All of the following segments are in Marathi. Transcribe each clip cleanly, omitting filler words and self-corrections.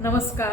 नमस्कार.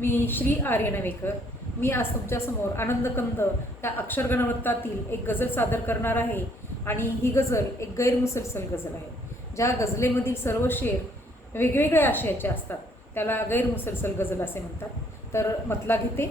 मी श्री आर्य नवेकर. मी आज तुमच्यासमोर आनंदकंद या अक्षर गणवत्तातील एक गझल सादर करणार आहे. आणि ही गझल एक गैरमुसलसल गझल आहे. ज्या गझलेमधील सर्व शेर वेगवेगळ्या आशयाचे असतात त्याला गैरमुसलसल गझल असे म्हणतात. तर मतला घेते.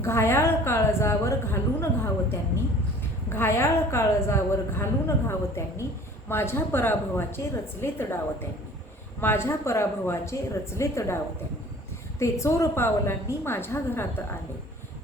घायाळ काळजावर घालून घाव त्यांनी, घायाळ काळजावर घालून घाव त्यांनी, माझ्या पराभवाचे रचलेत डाव त्यांनी, माझ्या पराभवाचे रचलेत डाव त्यांनी. ते चोर पावलांनी माझ्या घरात आले,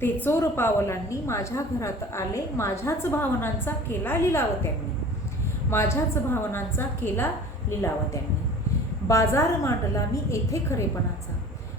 ते चोर पावलांनी माझ्या घरात आले, माझ्याच भावनांचा केला लिलाव त्यांनी, माझ्याच भावनांचा केला लिलाव त्यांनी. बाजार मांडला मी येथे खरेपणाचा,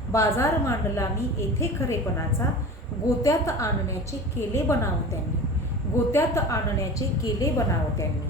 बाजार मांडला मी येथे खरेपणाचा, गोत्यात आणण्याचे केले बनाव त्यांनी, गोत्यात आणण्याचे केले बनाव त्यांनी.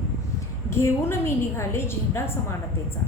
घेऊन मी निघाले झेंडा समानतेचा,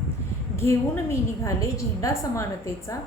घेऊन मी निघाले झेंडा समानतेचा,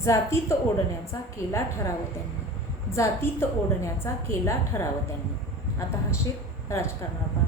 जातीत ओढण्याचा केला ठराव त्यांनी, जातीत ओढण्याचा केला ठराव त्यांनी. आता हा शेर राजकारणाचा.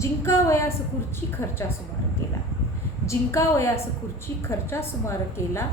जिंकावयास खुर्ची खर्चा सुमार केला, जिंकावयास खुर्ची खर्चा सुमार केला,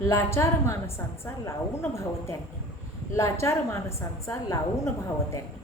लाचार माणसांचा लावून भाव त्यांनी, लाचार माणसांचा लावून भाव त्यांनी.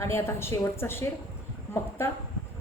आणि आता हा शेवटचा शेर मक्ता.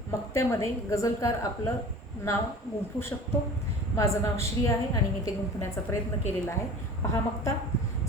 मक्त्यामध्ये गझलकार आपलं नाव गुंफू शकतो. माझं नाव श्री आहे आणि मी ते गुंफण्याचा प्रयत्न केलेला आहे. पहा मक्ता.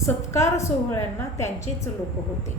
सत्कार सोहळ्यांना त्यांचेच लोक होते,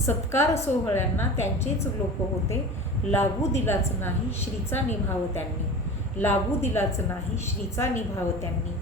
सत्कार सोहळ्यांना त्यांचेच लोक होते, लागू दिलाच नाही श्रीचा निभाव त्यांनी, लागू दिलाच नाही श्रीचा निभाव त्यांनी.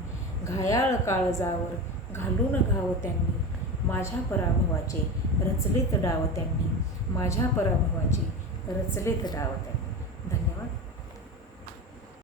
घायाळ काळजावर घालून घाव त्यांनी, माझ्या पराभवाचे रचलेत डाव त्यांनी, माझ्या पराभवाचे रचलेत डाव त्यांनी.